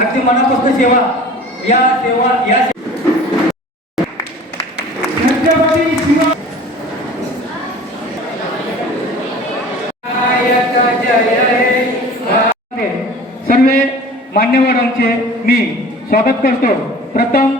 अगदी मनापासून सेवा या छत्रपती शिवाजी सर्व मान्यवरांचे मी स्वागत करतो। प्रथम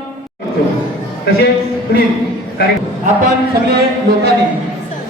तसेच पुढील आपण सगळे लोकांनी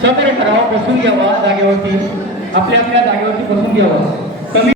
सहकार्य करावं, बसून घ्यावा जागेवरती, आपल्या जागेवरती बसून घ्यावं। कमी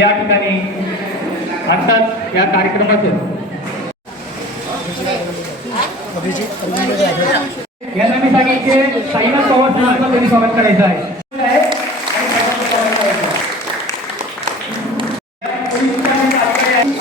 या ठिकाणी अर्थात या कार्यक्रमाचं यांना मी सांगितले साईनाथ पवार साहेबांचं त्यांनी स्वागत करायचं आहे।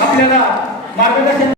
आपल्याला मार्गदर्शन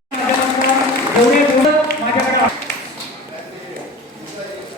माझ्याकडे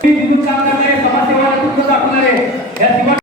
तिथून काम करणारे समाजसेवा दाखवणारे या सेवा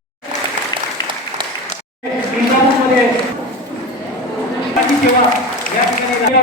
या ठिकाणी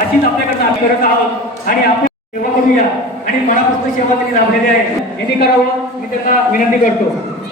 अशीच आपल्याकडे आम्ही करत आहोत आणि आपण सेवा करूया आणि मनापासून सेवा त्यांनी लाभलेली आहे यांनी करावं मी त्यांना विनंती करतो।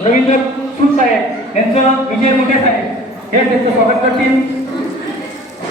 रवींद्र सूत साहेब यांचं विजय मोठे साहेब हे त्यांचं स्वागत करतील।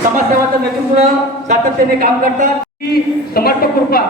समाजसेवाचं नेतृत्व सातत्याने काम करतात। समर्थ कृपा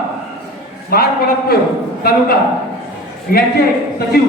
महाराष्ट्र तालुका यांचे सचिव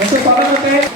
यांचं स्वागत होते।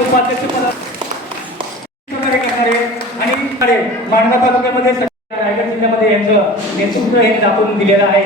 उपाध्यक्ष पदाधिकारी करणारे आणि मांडवा तालुक्यामध्ये रायगड जिल्ह्यामध्ये यांचं नेतृत्व हे दाखवून दिलेलं आहे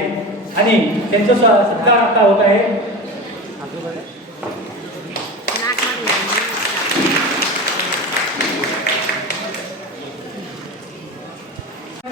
आणि त्यांचं सत्कार आता होत आहे।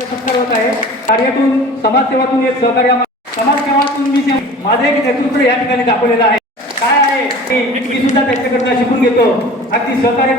सत्कार होत आहे। कार्यातून समाजसेवातून एक सहकार्य समाजसेवातून मी माझे एक नेतृत्व या ठिकाणी दाखवलेलं आहे। काय आहे मी सुद्धा त्यांच्याकडनं शिकून घेतो। अगदी सहकार्य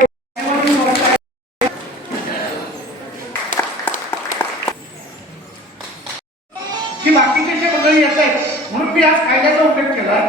की बाकीचे जे मंडळी येत आहेत म्हणून मी आज कायद्याचा उल्लेख केला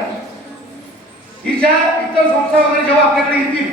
की ज्या इतर संस्था वगैरे जेव्हा आपल्याकडे येतील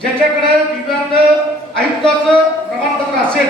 ज्याच्याकडे दिव्यांग आयुक्ताचं प्रमाणपत्र असेल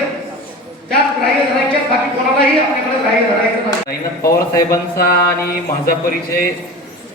त्यात ग्राह्य धरायच्या, बाकी कोणालाही आपल्याकडे ग्राह्य धरायचं नाही। साईनाथ पवार साहेबांचा आणि माझा परिचय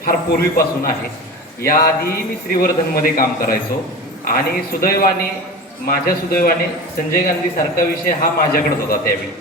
फार पूर्वीपासून आहे। याआधी मी श्रीवर्धनमध्ये काम करायचो आणि माझ्या सुदैवाने संजय गांधी सारखा विषय हा माझ्याकडेच होता त्यावेळी,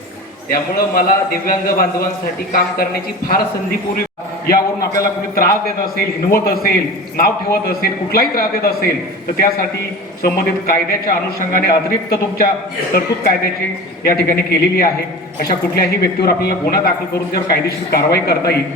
त्यामुळं मला दिव्यांग बांधवांसाठी काम करण्याची फार संधी पूर्वी यावरून आपल्याला कोणी त्रास देत असेल, हिनवत असेल, नाव ठेवत असेल, कुठलाही त्रास देत असेल तर त्यासाठी संबंधित कायद्याच्या अनुषंगाने अतिरिक्त तुमच्या तरतूद कायद्याची या ठिकाणी केलेली आहे। अशा कुठल्याही व्यक्तीवर आपल्याला गुन्हा दाखल करून जर कायदेशीर कारवाई करता येईल।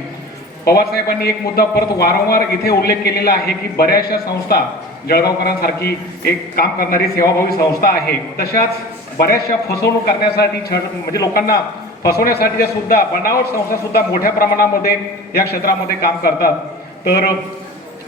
पवार साहेबांनी एक मुद्दा परत वारंवार इथे उल्लेख केलेला आहे की बऱ्याचशा संस्था जळगावकरांसारखी एक काम करणारी सेवाभावी संस्था आहे, तशाच बऱ्याचशा फसवणूक करण्यासाठी म्हणजे लोकांना फसवण्यासाठीच्या सुद्धा बनावट संस्था सुद्धा मोठ्या प्रमाणामध्ये या क्षेत्रामध्ये काम करतात। तर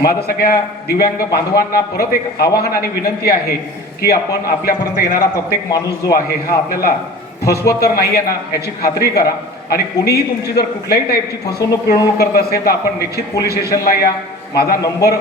माझं सगळ्या दिव्यांग बांधवांना परत एक आवाहन आणि विनंती आहे की आपण आपल्यापर्यंत येणारा प्रत्येक माणूस जो आहे हा आपल्याला फसवत तर नाहीये ना याची खात्री करा आणि कोणीही तुमची जर कुठल्याही टाईपची फसवणूक करत असेल तर आपण निश्चित पोलीस स्टेशनला या। माझा नंबर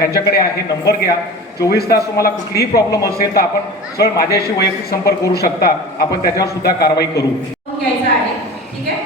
यांच्याकडे आहे, नंबर घ्या। 24 तास तुम्हाला कुठलीही प्रॉब्लेम असेल तर आपण सरळ माझ्याशी वैयक्तिक संपर्क करू शकता, आपण त्याच्यावर सुद्धा कारवाई करू। ठीक है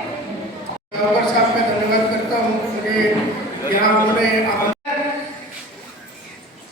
धन्यवाद करता हूँ।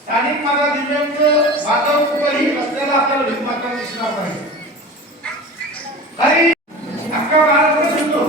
स्थानिक माझा दिव्यांग बांधव कुठेही रस्त्याला आपल्याला भीक मागताना दिसणार नाही। अख्खा महाराष्ट्र सुटतो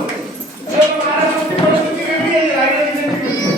महाराष्ट्राची परिस्थिती वेगळी आहे, रायगड जिल्ह्याची वेगळी।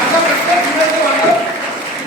आता प्रत्येक जिल्ह्याचं बांधव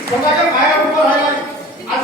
स्वतःच्या पाया उभं राहायला आज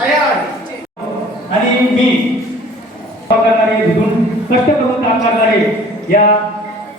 तयार आहे आणि मी करणारे तिथून कष्ट करून काम करणारे या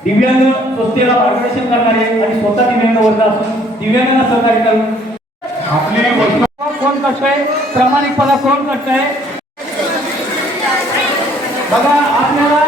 दिव्यांग संस्थेला मार्गदर्शन करणारे आणि स्वतः दिव्यांग वर्ग असून दिव्यांगांना सहकार्य करून आपली गोष्ट कोण करतंय, प्रामाणिकपणा कोण करतंय बघा। आपल्याला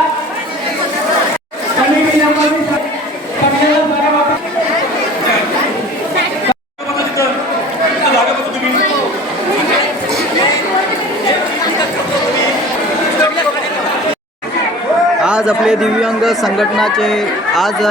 आज आपले दिव्यांग संघटनाचे आज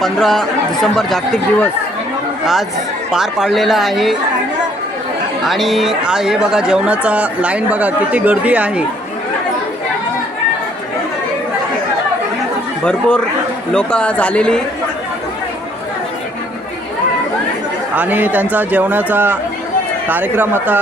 15 डिसेंबर जागतिक दिवस आज पार पाडलेला आहे आणि हे बघा जेवणाचा लाईन बघा किती गर्दी आहे। भरपूर लोक आज आलेली आणि त्यांचा जेवणाचा कार्यक्रम आता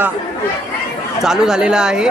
चालू झालेला आहे.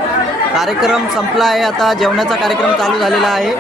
कार्यक्रम संपला आहे, आता जेवणाचा कार्यक्रम चालू झालेला आहे.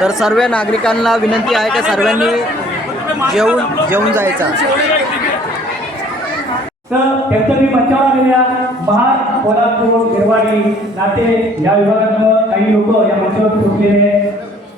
तर सर्व नागरिकांना विनंती आहे की सर्वांनी जेवून जायचा. तर त्यांचं मी मंचावर आलेल्या महार कोल्हापूर गिरवाडी नाते या विभागातून काही लोक या मंचावर पोहोचलेले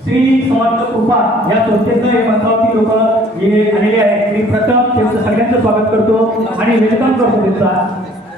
श्री समर्थ कृपा या संस्थेचं हे मंचावरती लोक आलेले आहेत. मी प्रथम त्यांचं सगळ्यांचं स्वागत करतो आणि वेलकम करतो त्यांचा.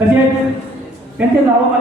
तसेच त्यांचे नाव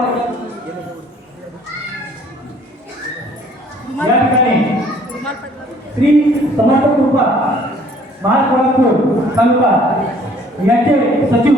या ठिकाणी श्री समर्थ कृपा महार कोल्हापूर तालुका यांचे सचिव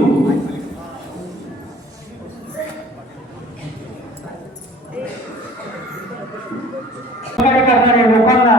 करणारे लोकांना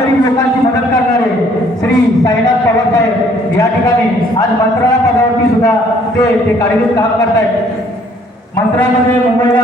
गरीब लोकांची मदत करणारे श्री साईनाथ पवार साहेब या ठिकाणी आज मंत्रालय पदावरती सुद्धा ते कार्यरत काम करतायत. मंत्रालयामध्ये मुंबईला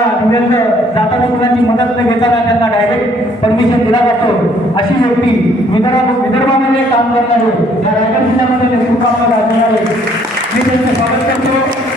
जाताना मुलांची मदत न घेताना त्यांना डायरेक्ट परमिशन दिला जातो. अशी व्यक्ती विदर्भामध्ये काम करणारे या रायगड जिल्ह्यामध्ये नेतृत्व काम राहणारे मी त्यांचं स्वागत करतो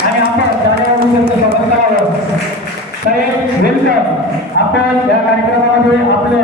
आणि आपण जाण्यावरून त्यांचं स्वागत करावं. साहेब वेलकम. आपण या कार्यक्रमामध्ये आपलं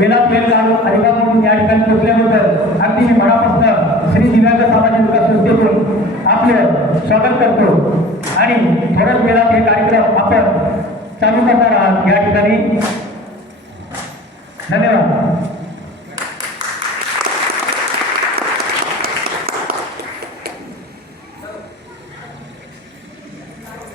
वेळात वेळ घालून अधिकार म्हणून या ठिकाणी पोचल्याबद्दल अगदी मी मनापासून श्री दिव्यांग सामाजिक विकास संस्थेतून आपलं स्वागत करतो आणि थोड्याच वेळात हे कार्यक्रम आपण चालू करणार आहात या ठिकाणी. धन्यवाद.